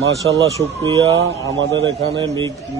মাশাআল্লাহ, শুকরিয়া। আমাদের এখানে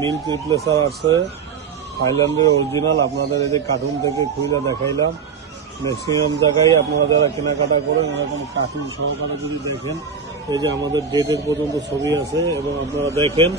মিল্ক রিপ্লেসার আছে, থাইল্যান্ডের অরিজিনাল। আপনাদের এই যে কার্টুন থেকে খুলে দেখাইলাম। ম্যাক্সিমাম জায়গায় আপনারা যারা কেনাকাটা করেন এরকম কার্টুন সহকারে যদি দেখেন, এই যে আমাদের ডেটের পর্যন্ত ছবি আছে এবং আপনারা দেখেন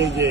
এই যে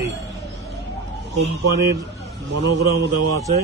কোম্পানির মনোগ্রামও দেওয়া আছে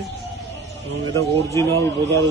এবং এটা অরিজিনাল বোঝার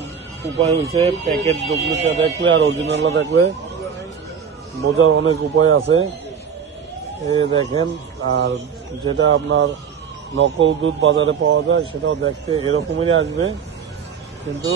উপায় হচ্ছে প্যাকেট ডুপ্লিকেট দেখলে আর অরিজিনালটা দেখলে বোঝার অনেক উপায় আছে। এই দেখেন, আর যেটা আপনার নকল দুধ বাজারে পাওয়া যায় সেটাও দেখতে এরকমই আসবে, কিন্তু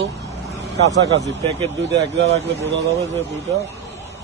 কাছাকাছি। প্যাকেট দুইটা একলা রাখলে বোঝা যাবে যে দুইটা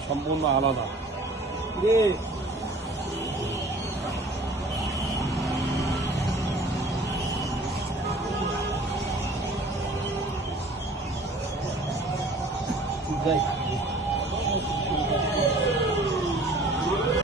সম্পূর্ণ আলাদা। যাই